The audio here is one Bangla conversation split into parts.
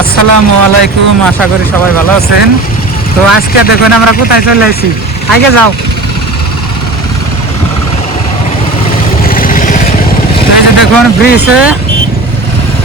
আসসালামু আলাইকুম, আশা করি সবাই ভালো আছেন। তো আজকে দেখুন আমরা কোথায় চলে আসছি, আগে যাও। এই যে দেখুন ব্রিজে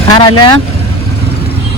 হারাইলাম,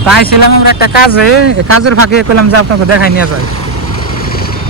পাইছিলাম আমরা একটা কাজে, কাজের ফাঁকে করলাম যে আপনাকে দেখাই নিয়ে যায়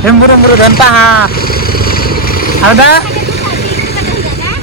এমবুড়ো মুড়ো ধান পাহাড়। আর দা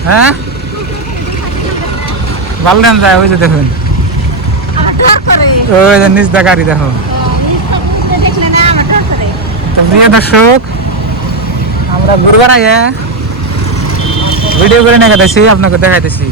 হ্যাঁ ভালো ধান যায়, ওই যে দেখুন ওই যে নিজ দা গাড়ি দেখো। তো প্রিয় দর্শক, আমরা ঘুরবার আগে ভিডিও করে নিয়ে গেছি, আপনাকে দেখাইতেছি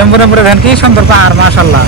এমবুড়ো মুড়ো ধান কি সুন্দর পাহাড়, মাশাল্লাহ।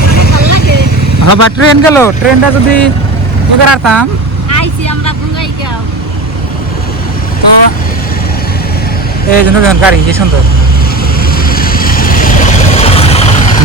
হবা ট্রেন গেল, ট্রেনটা যদি এবার আরতাম তো এই জন্য দেখুন গাড়ি কি সুন্দর।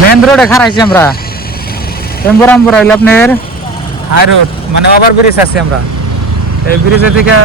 মেন রোডে খারাইছি আমরা, এম্বুরামপুর হইল আপনার হাই রোড, মানে ওভার ব্রিজ আছে। আমরা এই ব্রিজের থেকে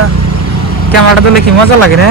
ক্যামেরাটা তুলে কি মজা লাগে না।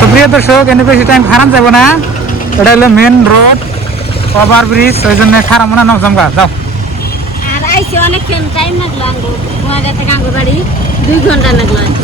তো প্রিয় দর্শক, এনে বেশি টাইম খারাপ যাবো না, এটা হলো মেন রোড ওভার ব্রিজ, ওই জন্য খারাপ মনে নাম জমগা যাও।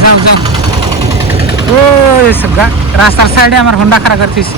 যাও যাও, ওই রাস্তার সাইডে আমার হোন্ডা খারাপ করতেছি,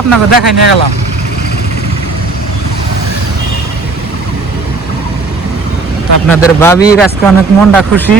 আপনাকে দেখাই নিয়ে গেলাম। আপনাদের ভাবির আজকে অনেক মনটা খুশি।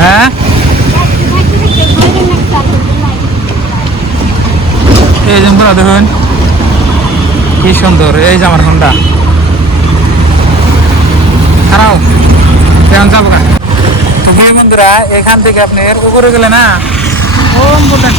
হ্যাঁ এই যে দেখুন কি সুন্দর, এই যে আমার হোন্ডা খারাপ কেমন যাবো। তো বন্ধুরা, এখান থেকে আপনি এর উপরে গেলে না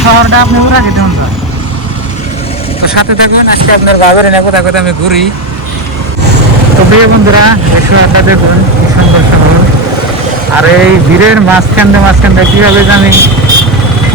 শহরটা আপনি ওরা খেতে হন। তো সাথে থাকুন, আজকে আপনার ভাবের না কোথায় কোথায় আমি ঘুরি। তো প্রিয় বন্ধুরা, এই শহরটা দেখুন কি সুন্দর শহর। আর এই ভিড়ের মাঝখান দিয়ে কীভাবে জানি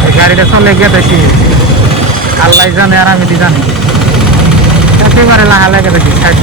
এই গাড়িটা চলে গেতেছি, আল্লাহ জানে আর আমি জানি। একেবারে লাহা লেগে দেখি সাইড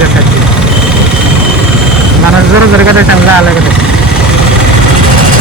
মানুষ জোরে জোরে গেতেছি, আমি লাহা লেগে দেখি।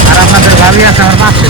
আর আপনাদের ভাবি আছে আমার পাশে।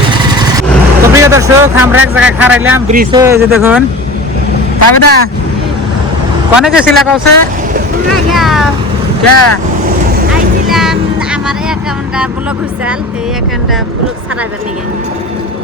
তো প্রিয় দর্শক, আমরা এক জায়গায় খারাইলাম ব্রিজে, যে দেখুন তাবেদা কনে গেছিলা কৌছে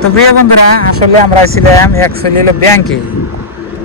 তো প্রিয় বন্ধুরা, আসলে আমরা ছিলাম অ্যাকচুয়ালি হলো ব্যাংকে।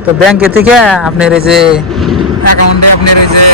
তো ব্যাংকে থেকে আপনার এই যে অ্যাকাউন্টে আপনার এই যে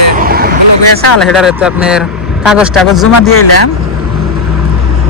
চাল সেটার তো আপনার কাগজ টাগজ জমা দিয়ে এলাম।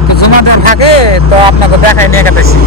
তো জমা দেওয়ার থাকে তো আপনাকে দেখাই নিয়ে গেতেছি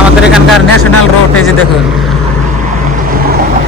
আমাদের এখানকার ন্যাশনাল রোড। এই যে দেখুন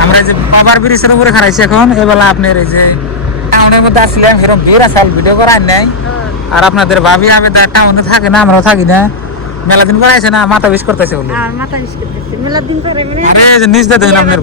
আমরা এই যে ওভার ব্রিজের উপরে খারাইছি এখন। এবেলা আপনার এই যে টাউনের মধ্যে আসলাম, সেরকম ভিড় আছে, ভিডিও করার নাই। আর আপনাদের ভাবি আমি টাউনে থাকে না, আমরাও থাকি না, মেলা দিন পরে আছে না, মাথা বিষ করতেছে বলে। আরে নিচে দেখুন আপনার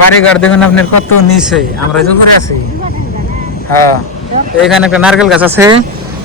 বাড়িঘর দেখুন আপনার কত নিচে, আমরা যে উপরে আছি। হ্যাঁ, এখানে একটা নারকেল গাছ আছে,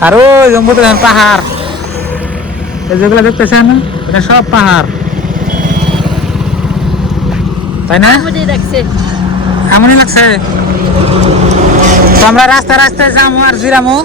আর ওই জম্বুতে পাহাড়, এই যেগুলো দেখতেছেন এটা সব পাহাড়, তাই না? এমনই লাগছে। তো আমরা রাস্তায় রাস্তায় যাবো আর জিরামো,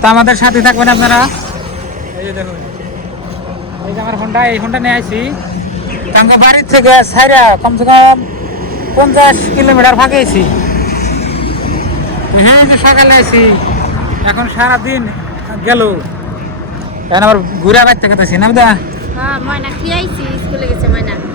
তো আমাদের সাথে থাকবেন আপনারা। এই যে দেখুন, এই যে আমার হোন্ডা, এই হোন্ডা নিয়ে আসি তাঙ্গ বাড়ির থেকে সাইরা কমসে কম 50 কিলোমিটার ভাগেছি। হ্যাঁ, যে সকালে আইছি, এখন সারাদিন গেল, এখন আবার ঘুরে বাইতে কাটাছি না দা।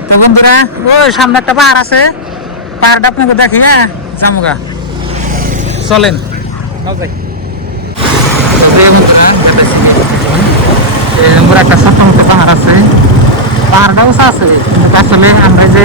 তো বন্ধুরা, ওই সামনে একটা পাহাড় আছে, পাহাড়টা আপনাকে দেখি। হ্যাঁ জামুগা, চলেন একটা ছোট্ট মতো পাহাড় আছে, পাহাড়টা উঁচা আছে, কিন্তু আসলে আমরা যে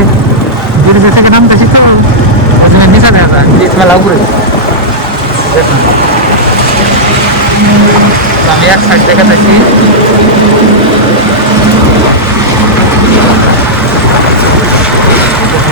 ব্রিজে থেকে নামতেছি তো ওই জন্য নিচে দেখা যায়, ব্রিজ মেলা উপরে দেখুন। আমি এক সাইড দেখে থাকি,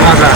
মজা।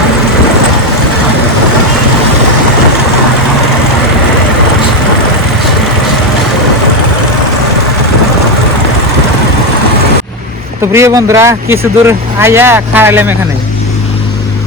তো প্রিয় বন্ধুরা, কিছু দূর আইয়া খাইলাম এখানে।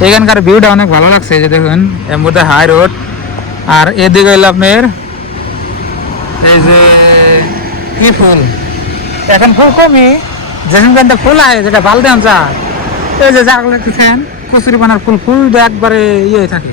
এখানকার ভিউটা অনেক ভালো লাগছে, যে দেখুন এর মধ্যে হাই রোড, আর এদিকে হইল আপনার এই যে কি ফুল এখন ফুল কমই যেখান কিন্তু ফুল আয় যেটা বালদে আনছা এই যে যাগুলো দেখতেছেন কচুরি পানার ফুল ফুল একবারে ইয়ে হয়ে থাকে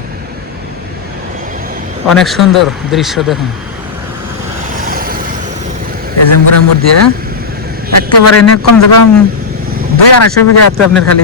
অনেক সুন্দর দৃশ্য দেখুন এজেম্বরের মধ্যে একেবারে কমসে কম 200-250 বিঘা আপনার খালি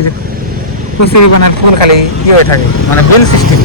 কচুরি পানার ফুল খালি ইয়ে হয়ে থাকে মানে বেল সিস্টেম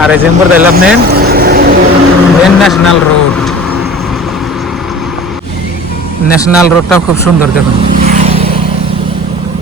আর এজেম্বর দিল আপনার ন্যাশনাল রোড ন্যাশনাল রোডটাও খুব সুন্দর দেখুন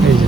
এই যে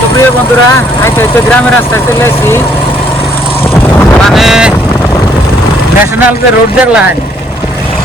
তো প্রিয় বন্ধুরা আজকে গ্রামের রাস্তায় চলে আসি মানে ন্যাশনাল যে রোড দেখলেন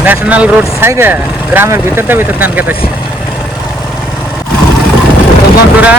ন্যাশনাল রোড সাইডে গ্রামের ভিতর কান কেটেছি তো বন্ধুরা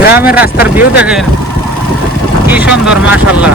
গ্রামের রাস্তার ভিউ দেখেন কি সুন্দর মাশাআল্লাহ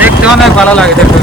দেখতে অনেক ভালো লাগে দেখুন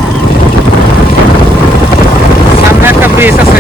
সামনে একটা ব্রিজ আছে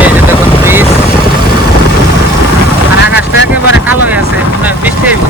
এই যে দেখুন ব্রিজ আর আকাশটা একেবারে কালো হয়ে আছে মানে বৃষ্টি হইব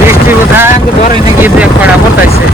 বৃষ্টি বোধহয় ধরে নাকি দেখ পড়া বলতেছে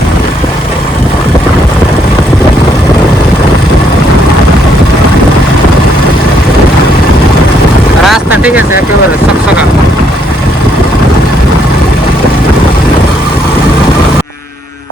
রাস্তা ঠিক আছে একেবারে চকচকা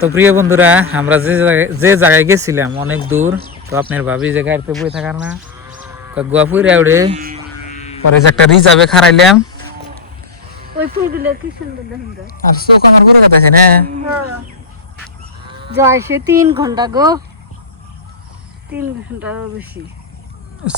তো প্রিয় বন্ধুরা আমরা যে জায়গায় গেছিলাম অনেক দূর তো আপনার ভাবি যে গাড়িতে বই থাকার না গুয়াপুরে উড়ে পরে যে একটা রিজার্ভে খারাইলাম ওই ফুলগুলো কি সুন্দর দেখুন আর চোখ আমার পুরো কথা আছে না যায় সে 3 ঘন্টা গো 3 ঘন্টারও বেশি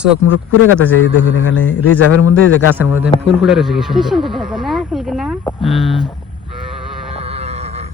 চোখ মুখ পুরো কথা আছে দেখুন এখানে রিজার্ভের মধ্যে যে গাছের মধ্যে ফুল ফুটে রয়েছে কি কি সুন্দর সুন্দর দেখো না ফুলগুলো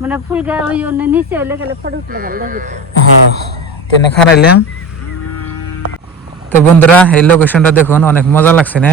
মানে ফুলগা ওই অন্য নিচে হলে গেলে ফটো লাগাল দেখো হ্যাঁ তেনে খারাইলাম তো বন্ধুরা এই লোকেশনটা দেখুন অনেক মজা লাগছে না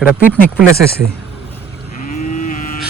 এটা পিকনিক প্লেস আছে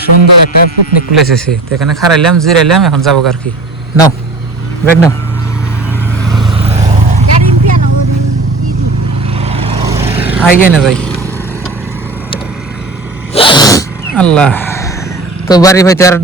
সুন্দর একটা পিকনিক প্লেস আছে তো এখানে খারাইলাম জিরাইলাম এখন যাবো আর কি নাও ব্যাগ নাও গাড়ি পিয়ানো আগে না যাই আল্লাহ তো বাড়ি ভাইতে আর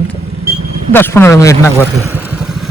10-15 মিনিট লাগবে আর কি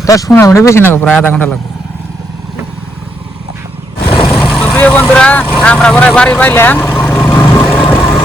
10-15 মিনিট বেশি লাগবে প্রায় আধা ঘন্টা লাগবে তো প্রিয় বন্ধুরা আমরা পরে বাড়ি পাইলাম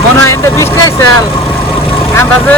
মনে হয় এতে বৃষ্টি আইসে আমরা যে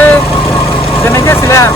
জেনে গেছিলাম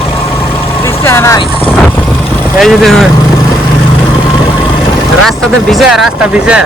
বৃষ্টি হয় নাই এই যে দেখুন রাস্তাতে রাস্তা ভিজে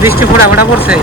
বৃষ্টি ফোড়া ফোড়া পড়ছে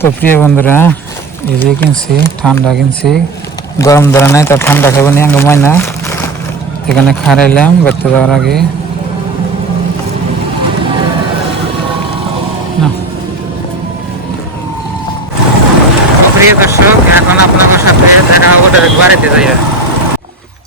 তো প্রিয় বন্ধুরা এই যে কিনছি ঠান্ডা কিনছি গরম ধরা নাই তার ঠান্ডা খাবো নি আগে ময়না এখানে খারাইলাম বেড়তে যাওয়ার আগে প্রিয় দর্শক এখন আপনাদের সাথে দেখা হবো বাড়িতে যাই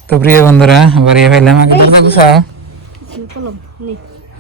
তো প্রিয় বন্ধুরা বাড়ি ফেলাম আগে দরজা গুছাও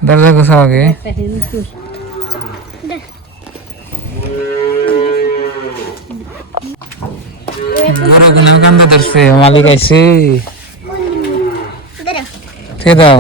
দরজা গুছাও আগে গরু গুনা কান্দা ধরছে মালিক আইছে কে দাও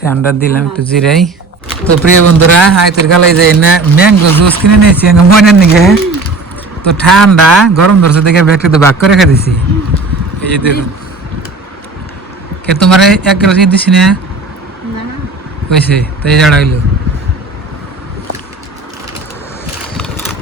ঠান্ডা দিলাম একটু জিরাই তো প্রিয় বন্ধুরা আইতের গালাই যাই না ম্যাঙ্গো জুস কিনে নিয়েছি ময়নার নিকে তো ঠান্ডা গরম ধরছে দেখে ব্যাগটা তো ভাগ করে রেখে দিছি এই যে দেখুন কে তোমার 1 গ্লাস দিছি না হয়েছে তাই জাড়া হইলো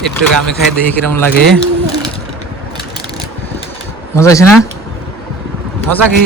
একটু আমি খাই দেখি কিরম লাগে মজা আছে না মজা কি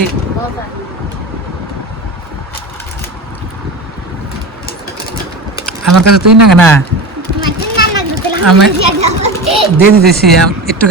আমার কাছে তুই না কেনা আমি দিয়ে দিতেছি একটু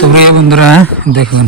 তোমরা বন্ধুরা দেখুন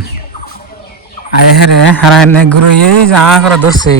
আয় হ্যাঁ হারায় নে ঘুরে এই যা করা ধরছে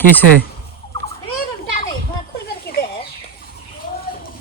কিসে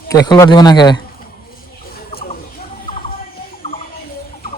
কে খুলবার দিব না কে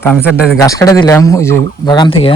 আমি স্যার ঘাস কেটে দিলাম ওই যে বাগান থেকে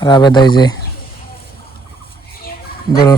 আর আবার দেয় যে গরু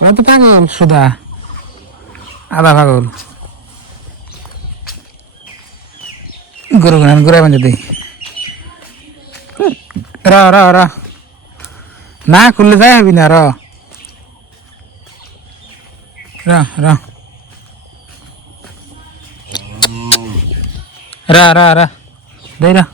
ওরা তো পাগল সুদা আধা পাগল গরু ঘুরে বাঁধে দিই র না খুললে যাই হবি না র র রা রা রা দেই রা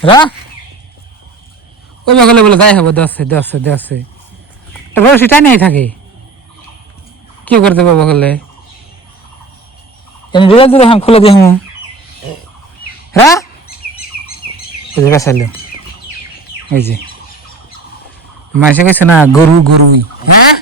রা ওই বগলে বলে যাই হবো দশে রশিটা নেই থাকে কি করতে পারবো বগলে এমনি দূরে দূরে হাম খুলে দিই হাম রা এই যে বেসাইল এই যে মাইসে গেছে না গরুই হ্যাঁ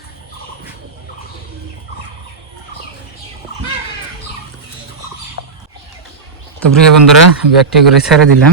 তো প্রিয় বন্ধুরা ব্যাগটি করে ছেড়ে দিলাম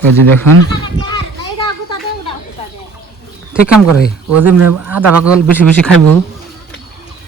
ওই যে দেখুন ঠিক কাম করে ও যেমনি আধা পাগল বেশি বেশি খাইব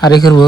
আর এই করবো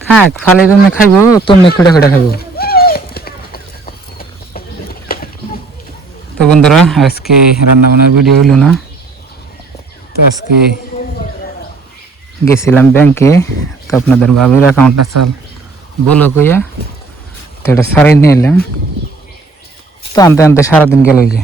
খাক ফালে তুমি খাইব তুমি খুঁড়ে খাইব তো বন্ধুরা আজকে রান্না বান্নার ভিডিও হইল না তো আজকে গেছিলাম ব্যাংকে তো আপনাদের ভাবির অ্যাকাউন্টটা চাল বলো কইয়া তো এটা সারাই নিয়ে এলাম তো আনতে আনতে সারাদিন গেল যে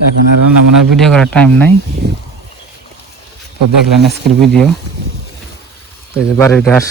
এখন আর রান্না বান্নার ভিডিও করার টাইম নাই তো দেখলেন আজকের ভিডিও তো এই যে বাড়ির ঘাস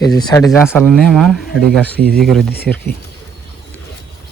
এই যে সাইডে যা চালানে আমার এটি ঘাস ইজি করে দিছি আর কি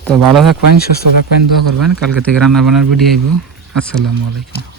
তো ভালো থাকবেন সুস্থ থাকবেন দোয়া করবেন কালকে থেকে রান্না বান্নার ভিডিও আইব আসসালামু আলাইকুম